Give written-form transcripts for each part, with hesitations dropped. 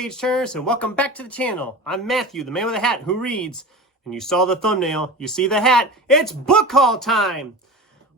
page turners, and welcome back to the channel. I'm Matthew, the man with a hat who reads, and you saw the thumbnail, you see the hat, it's book haul time!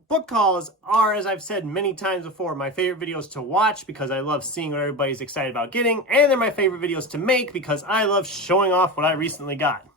Book hauls are, as I've said many times before, my favorite videos to watch because I love seeing what everybody's excited about getting, and they're my favorite videos to make because I love showing off what I recently got.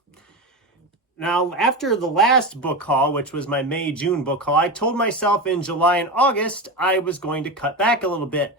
Now, after the last book haul, which was my May-June book haul, I told myself in July and August I was going to cut back a little bit.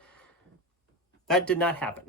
That did not happen.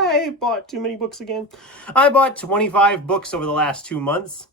I bought too many books again. I bought 25 books over the last 2 months.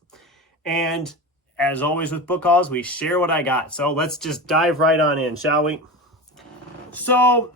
And as always with book hauls, we share what I got. So let's just dive right on in, shall we? So,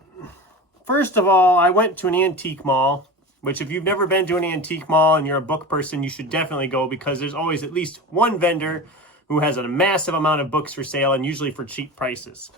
first of all, I went to an antique mall, which if you've never been to an antique mall and you're a book person, you should definitely go because there's always at least one vendor who has a massive amount of books for sale and usually for cheap prices.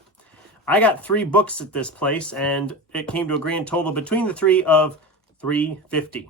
I got 3 books at this place, and it came to a grand total between the 3 of $3.50.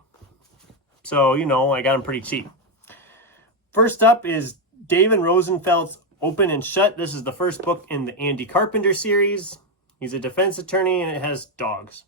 So, you know, I got them pretty cheap. First up is David Rosenfeld's Open and Shut. This is the first book in the Andy Carpenter series. He's a defense attorney, and it has dogs.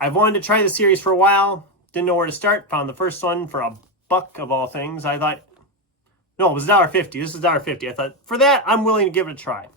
I've wanted to try the series for a while. Didn't know where to start. Found the first one for $1 of all things. I thought, no, it was $1.50. This is $1.50. I thought, for that, I'm willing to give it a try.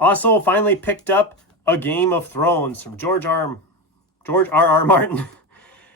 Also, finally picked up A Game of Thrones from George R. R. Martin.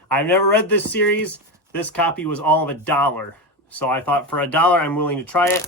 I've never read this series. This copy was all of $1. So I thought for $1, I'm willing to try it.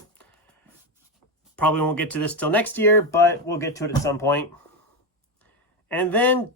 Probably won't get to this till next year, but we'll get to it at some point. And then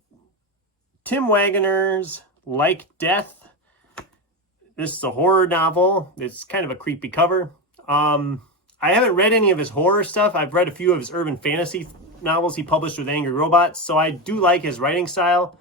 Tim Waggoner's Like Death. This is a horror novel. It's kind of a creepy cover. I haven't read any of his horror stuff. I've read a few of his urban fantasy novels he published with Angry Robots, so I do like his writing style.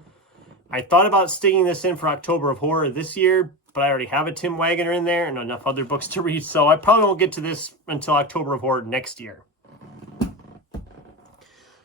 I thought about sticking this in for October of Horror this year, but I already have a Tim Waggoner in there and enough other books to read, so I probably won't get to this until October of Horror next year.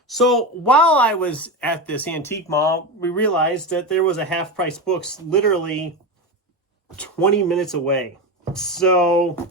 So while I was at this antique mall, we realized that there was a half-price books literally 20 minutes away. So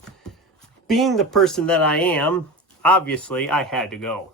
being the person that I am, obviously, I had to go.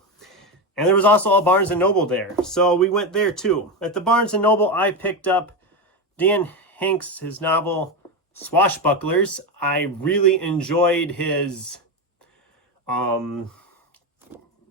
And there was also a Barnes & Noble there, so we went there too. At the Barnes & Noble, I picked up Dan Hanks' his novel, Swashbucklers. I really enjoyed his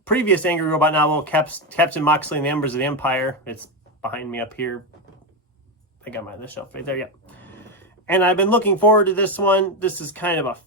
previous Angry Robot novel, Captain Moxley and the Embers of the Empire. It's behind me up here. I got mine on the shelf right there, yep. And I've been looking forward to this one. This is kind of a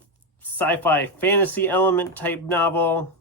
sci-fi fantasy element type novel.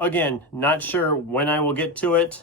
Again, not sure when I will get to it,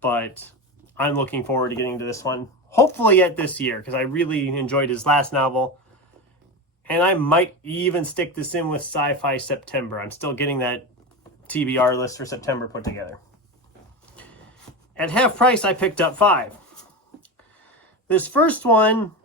but I'm looking forward to getting to this one. Hopefully yet this year, because I really enjoyed his last novel. And I might even stick this in with Sci-Fi September. I'm still getting that TBR list for September put together. At half price, I picked up 5. This first one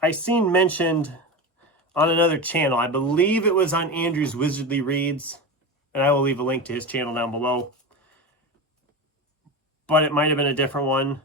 I seen mentioned on another channel. I believe it was on Andrew's Wizardly Reads, and I will leave a link to his channel down below. But it might have been a different one.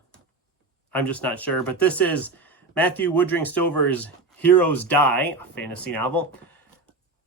I'm just not sure. But this is Matthew Woodring Stover's Heroes Die, a fantasy novel.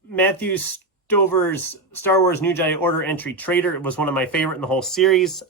Matthew Stover's Star Wars New Jedi Order Entry Traitor. It was one of my favorite in the whole series.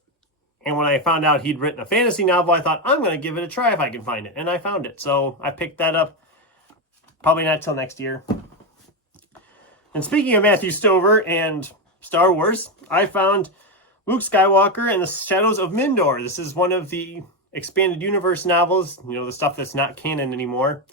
And when I found out he'd written a fantasy novel, I thought, I'm going to give it a try if I can find it. And I found it. So I picked that up. Probably not till next year. And speaking of Matthew Stover and Star Wars, I found Luke Skywalker and the Shadows of Mindor. This is one of the expanded universe novels, you know, the stuff that's not canon anymore.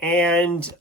And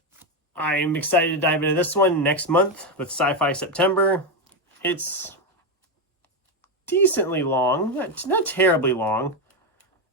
I'm excited to dive into this one next month with Sci-Fi September. It's decently long, not terribly long.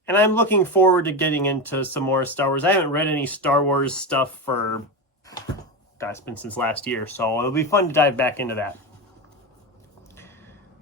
And I'm looking forward to getting into some more Star Wars. I haven't read any Star Wars stuff for, God, it's been since last year, so it'll be fun to dive back into that.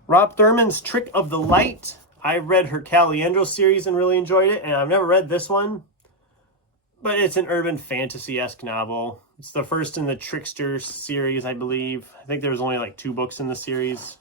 Rob Thurman's Trick of the Light. I read her Caliendo series and really enjoyed it, and I've never read this one. But it's an urban fantasy-esque novel. It's the first in the Trickster series, I believe. I think there was only like 2 books in the series.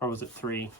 Or was it 3?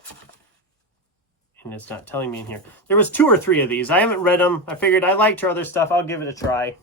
And it's not telling me in here. There was 2 or 3 of these. I haven't read them. I figured I liked her other stuff. I'll give it a try.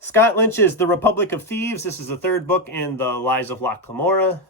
Scott Lynch's The Republic of Thieves. This is the 3rd book in the Lies of Locke Lamora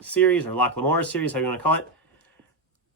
series, or Locke Lamora series, how you want to call it.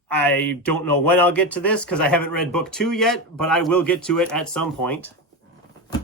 I don't know when I'll get to this because I haven't read book 2 yet, but I will get to it at some point.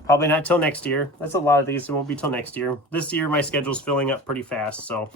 Probably not till next year. That's a lot of these. It won't be till next year. This year, my schedule's filling up pretty fast, so.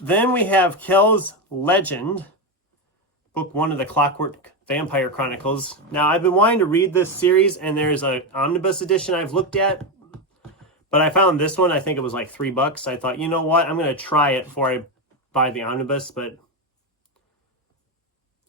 Then we have Kel's Legend, book 1 of the Clockwork Vampire Chronicles. Now, I've been wanting to read this series, and there's an omnibus edition I've looked at, but I found this one. I think it was like $3. I thought, you know what? I'm going to try it before I buy the omnibus, but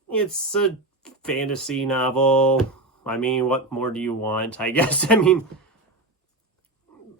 it's a fantasy novel. I mean, what more do you want, I guess? I mean,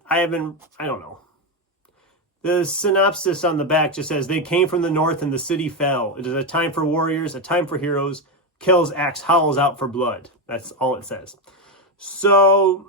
I don't know. The synopsis on the back just says, they came from the north and the city fell. It is a time for warriors, a time for heroes. Kel's axe howls out for blood. That's all it says. So,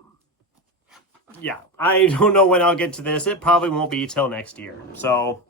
yeah, I don't know when I'll get to this. It probably won't be till next year. So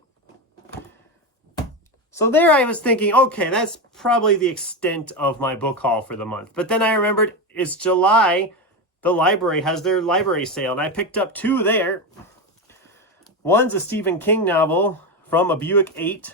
there I was thinking, okay, that's probably the extent of my book haul for the month. But then I remembered it's July. The library has their library sale, and I picked up 2 there. One's a Stephen King novel from a Buick 8.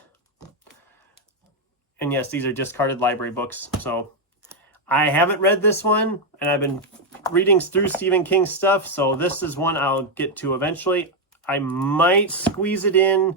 And yes, these are discarded library books. So I haven't read this one, and I've been reading through Stephen King stuff. So this is one I'll get to eventually. I might squeeze it in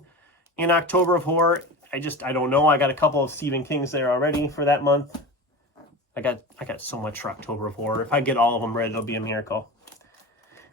October of Horror. I don't know. I got a couple of Stephen Kings there already for that month. I got so much for October of Horror. If I get all of them read, it'll be a miracle.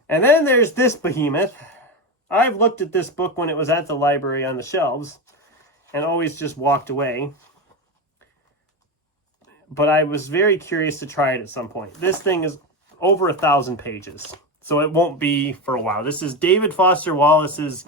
And then there's this behemoth. I've looked at this book when it was at the library on the shelves and always just walked away. But I was very curious to try it at some point. This thing is over 1,000 pages, so it won't be for a while. This is David Foster Wallace's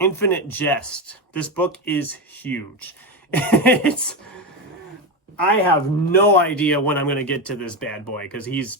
Infinite Jest. This book is huge. I have no idea when I'm going to get to this bad boy because he's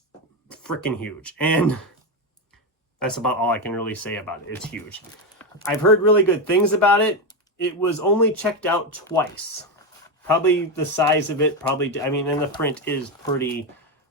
freaking huge. And that's about all I can really say about it. It's huge. I've heard really good things about it. It was only checked out twice. Probably the size of it, and the print is pretty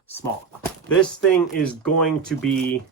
small. This thing is going to be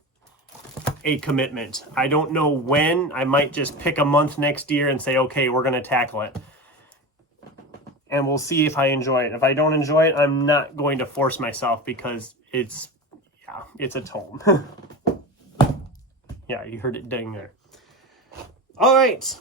a commitment. I don't know when. I might just pick a month next year and say, okay, we're going to tackle it. And we'll see if I enjoy it. If I don't enjoy it, I'm not going to force myself because it's a tome. Yeah, you heard it ding there. All right.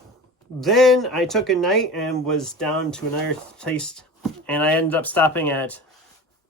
Then I took a night and was down to another place, and I ended up stopping at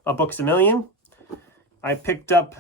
A Books A Million. I picked up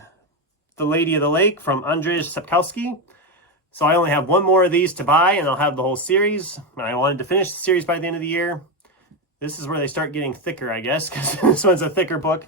The Lady of the Lake from Andrzej Sapkowski. So I only have 1 more of these to buy, and I'll have the whole series. And I wanted to finish the series by the end of the year. This is where they start getting thicker, I guess, because this one's a thicker book.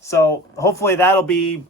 So hopefully that'll be,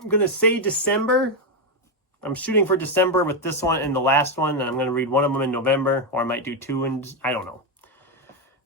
I'm going to say December. I'm shooting for December with this one and the last one, and I'm going to read one of them in November, or I might do 2, and I don't know.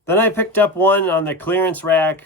Then I picked up one on the clearance rack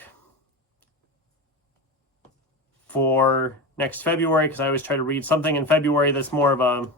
for next February, because I always try to read something in February that's more of a,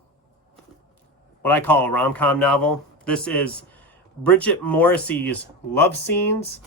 what I call a rom-com novel. This is Bridget Morrissey's Love Scenes.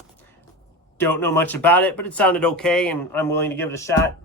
Don't know much about it, but it sounded okay, and I'm willing to give it a shot.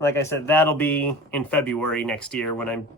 Like I said, that'll be in February next year when I'm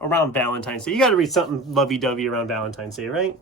around Valentine's Day. You got to read something lovey-dovey around Valentine's Day, right?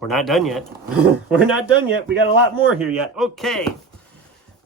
We're not done yet. We're not done yet. We got a lot more here yet. Okay.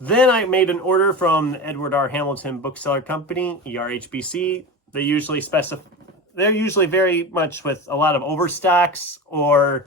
Then I made an order from the Edward R. Hamilton Bookseller Company, ERHBC. They're usually very much with a lot of overstocks or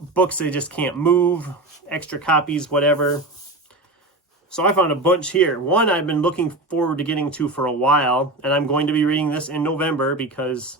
books they just can't move, extra copies, whatever. So I found a bunch here. One I've been looking forward to getting to for a while, and I'm going to be reading this in November because,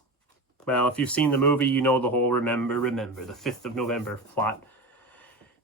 well, if you've seen the movie, you know the whole remember, the 5th of November plot.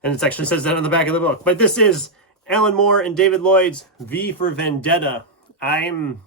And it actually says that on the back of the book. But this is Alan Moore and David Lloyd's V for Vendetta. I'm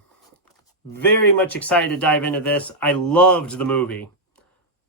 very much excited to dive into this. I loved the movie.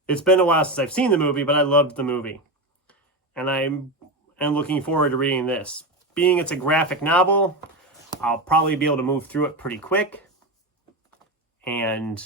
It's been a while since I've seen the movie, but I loved the movie. And I'm looking forward to reading this. Being it's a graphic novel, I'll probably be able to move through it pretty quick. And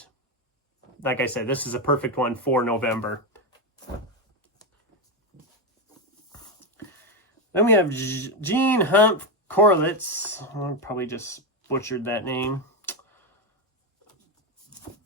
like I said, this is a perfect one for November. Then we have Jean Humph Corlitz. I probably just butchered that name.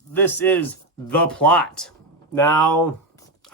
This is The Plot. Now,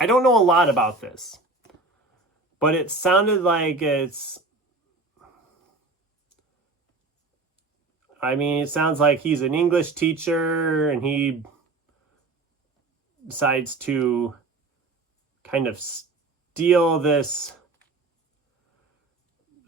I don't know a lot about this, but it sounded like it sounds like he's an English teacher and he decides to kind of steal this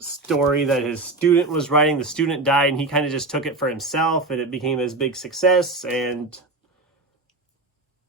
story that his student was writing. The student died and he kind of just took it for himself, and it became his big success. And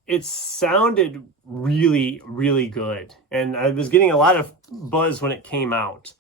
it sounded really, really good. And I was getting a lot of buzz when it came out.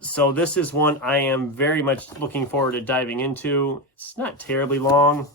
So this is one I am very much looking forward to diving into. It's not terribly long.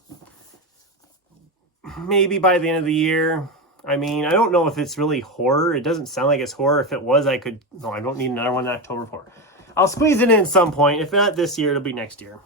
Maybe by the end of the year. I mean, I don't know if it's really horror. It doesn't sound like it's horror. If it was, I don't need another one in October for it. I'll squeeze it in some point. If not this year, it'll be next year.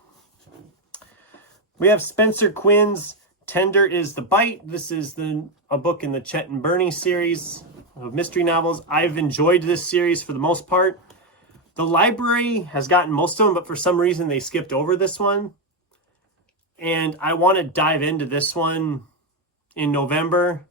We have Spencer Quinn's Tender is the Bite. This is a book in the Chet and Bernie series of mystery novels. I've enjoyed this series for the most part. The library has gotten most of them, but for some reason they skipped over this one. And I want to dive into this one in November,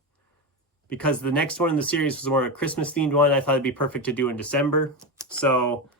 because the next one in the series was more of a Christmas themed one. I thought it'd be perfect to do in December. So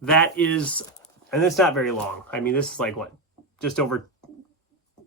that is, and it's not very long. I mean, this is like what, just over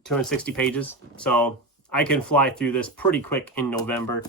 260 pages. So I can fly through this pretty quick in November.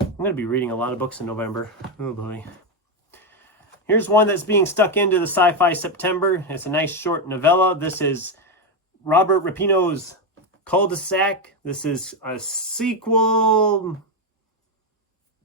I'm going to be reading a lot of books in November. Oh boy. Here's one that's being stuck into the Sci-Fi September. It's a nice short novella. This is Robert Rapinoe's Cul-de-sac. This is a sequel,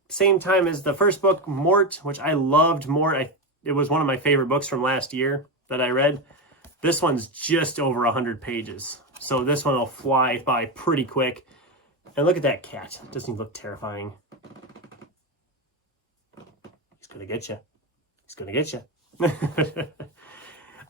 same time as the first book, Mort, which I loved. Mort, it was one of my favorite books from last year that I read. This one's just over 100 pages. So this one will fly by pretty quick. And look at that cat. Doesn't he look terrifying? He's going to get you. He's going to get you.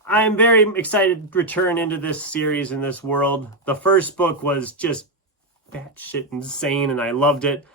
I'm very excited to return into this series and this world. The first book was just batshit insane, and I loved it.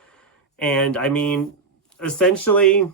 And I mean, essentially,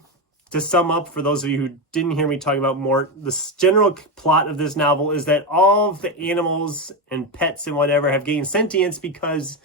to sum up, for those of you who didn't hear me talking about Mort, the general plot of this novel is that all of the animals and pets and whatever have gained sentience because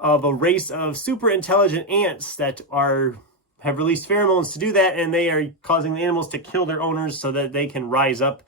of a race of super intelligent ants that have released pheromones to do that, and they are causing the animals to kill their owners so that they can rise up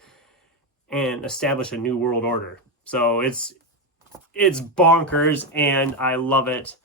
and establish a new world order. So it's bonkers, and I love it.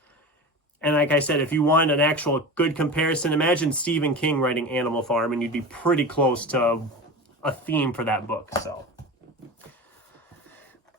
And like I said, if you want an actual good comparison, imagine Stephen King writing Animal Farm, and you'd be pretty close to a theme for that book. So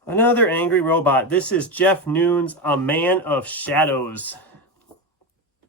another angry robot. This is Jeff Noon's A Man of Shadows.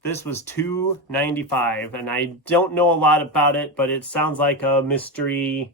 This was $2.95, and I don't know a lot about it, but it sounds like a mystery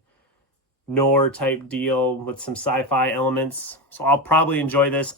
noir type deal with some sci-fi elements. So I'll probably enjoy this.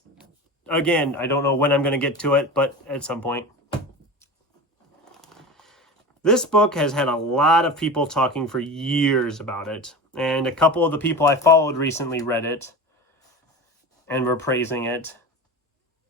Again, I don't know when I'm going to get to it, but at some point. This book has had a lot of people talking for years about it, and a couple of the people I followed recently read it and were praising it.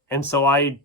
And so I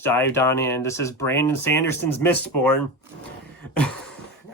dived on in. This is Brandon Sanderson's Mistborn.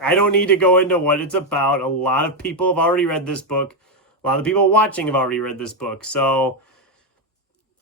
I don't need to go into what it's about. A lot of people have already read this book. A lot of people watching have already read this book. So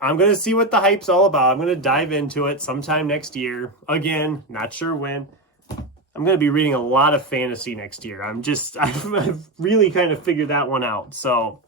I'm going to see what the hype's all about. I'm going to dive into it sometime next year. Again, not sure when. I'm going to be reading a lot of fantasy next year. I've really kind of figured that one out. So,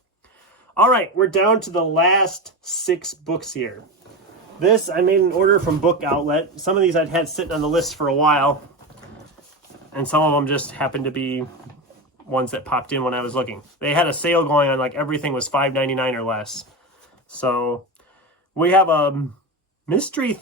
all right, we're down to the last 6 books here. This, I made an order from Book Outlet. Some of these I'd had sitting on the list for a while, and some of them just happened to be ones that popped in when I was looking. They had a sale going on, like everything was $5.99 or less. So we have a mystery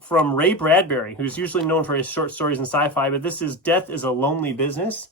from Ray Bradbury, who's usually known for his short stories in sci-fi, but this is Death is a Lonely Business.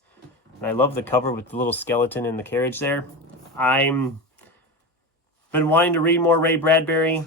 And I love the cover with the little skeleton in the carriage there. I'm been wanting to read more Ray Bradbury,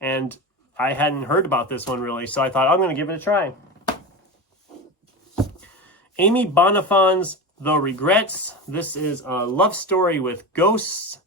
and I hadn't heard about this one really, so I thought I'm going to give it a try. Amy Bonifan's The Regrets. This is a love story with ghosts.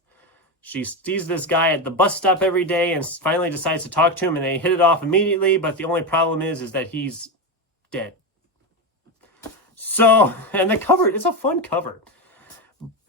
She sees this guy at the bus stop every day and finally decides to talk to him, and they hit it off immediately, but the only problem is that he's dead. So, and the cover, it's a fun cover.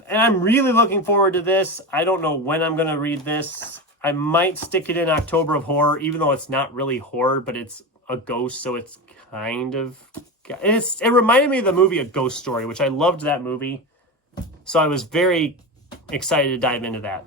And I'm really looking forward to this. I don't know when I'm going to read this. I might stick it in October of Horror, even though it's not really horror, but it's a ghost, so it's kind of... It reminded me of the movie A Ghost Story, which I loved that movie. So I was very excited to dive into that.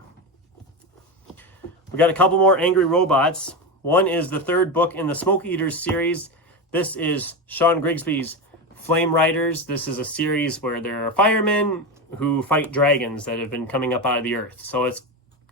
We got a couple more Angry Robots. One is the third book in the Smoke Eaters series. This is Sean Grigsby's Flame Riders. This is a series where there are firemen who fight dragons that have been coming up out of the earth. So it's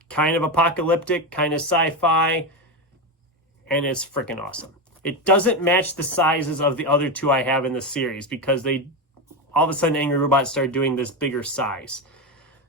kind of apocalyptic, kind of sci-fi, and it's freaking awesome. It doesn't match the sizes of the other two I have in the series because they, all of a sudden, Angry Robots started doing this bigger size.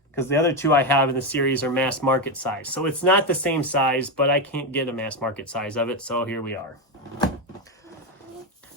Because the other two I have in the series are mass market size. So it's not the same size, but I can't get a mass market size of it, so here we are.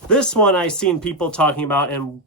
This one I've seen people talking about, and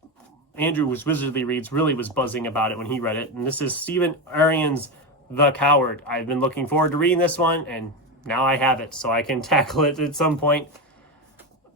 Andrew was Wizardly Reads really was buzzing about it when he read it. And this is Stephen Arian's The Coward. I've been looking forward to reading this one, and now I have it, so I can tackle it at some point.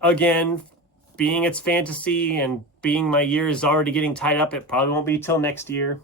Again, being it's fantasy and being my year is already getting tied up, it probably won't be till next year.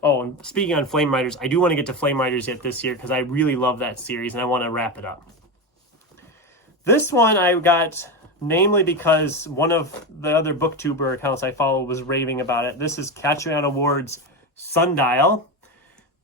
Oh, and speaking on Flame Riders, I do want to get to Flame Riders yet this year because I really love that series and I want to wrap it up. This one I got namely because one of the other booktuber accounts I follow was raving about it. This is Catriona Ward's Sundial.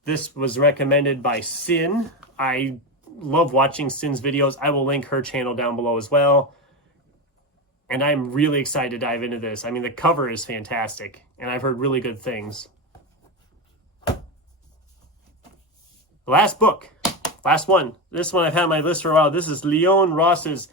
This was recommended by Sin. I love watching Sin's videos. I will link her channel down below as well. And I'm really excited to dive into this. I mean, the cover is fantastic, and I've heard really good things. Last book. Last one. This one I've had on my list for a while. This is Leon Ross's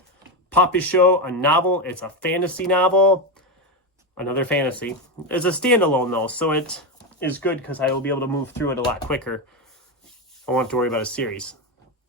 Papichot, a novel. It's a fantasy novel. Another fantasy. It's a standalone, though, so it is good because I will be able to move through it a lot quicker. I won't have to worry about a series.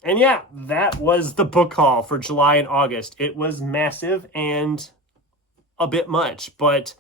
And yeah, that was the book haul for July and August. It was massive and a bit much, but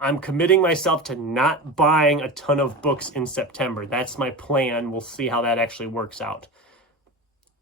I'm committing myself to not buying a ton of books in September. That's my plan. We'll see how that actually works out.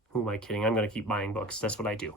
Who am I kidding? I'm going to keep buying books. That's what I do.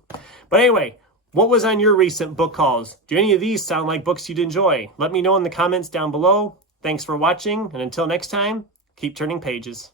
But anyway, what was on your recent book hauls? Do any of these sound like books you'd enjoy? Let me know in the comments down below. Thanks for watching, and until next time, keep turning pages.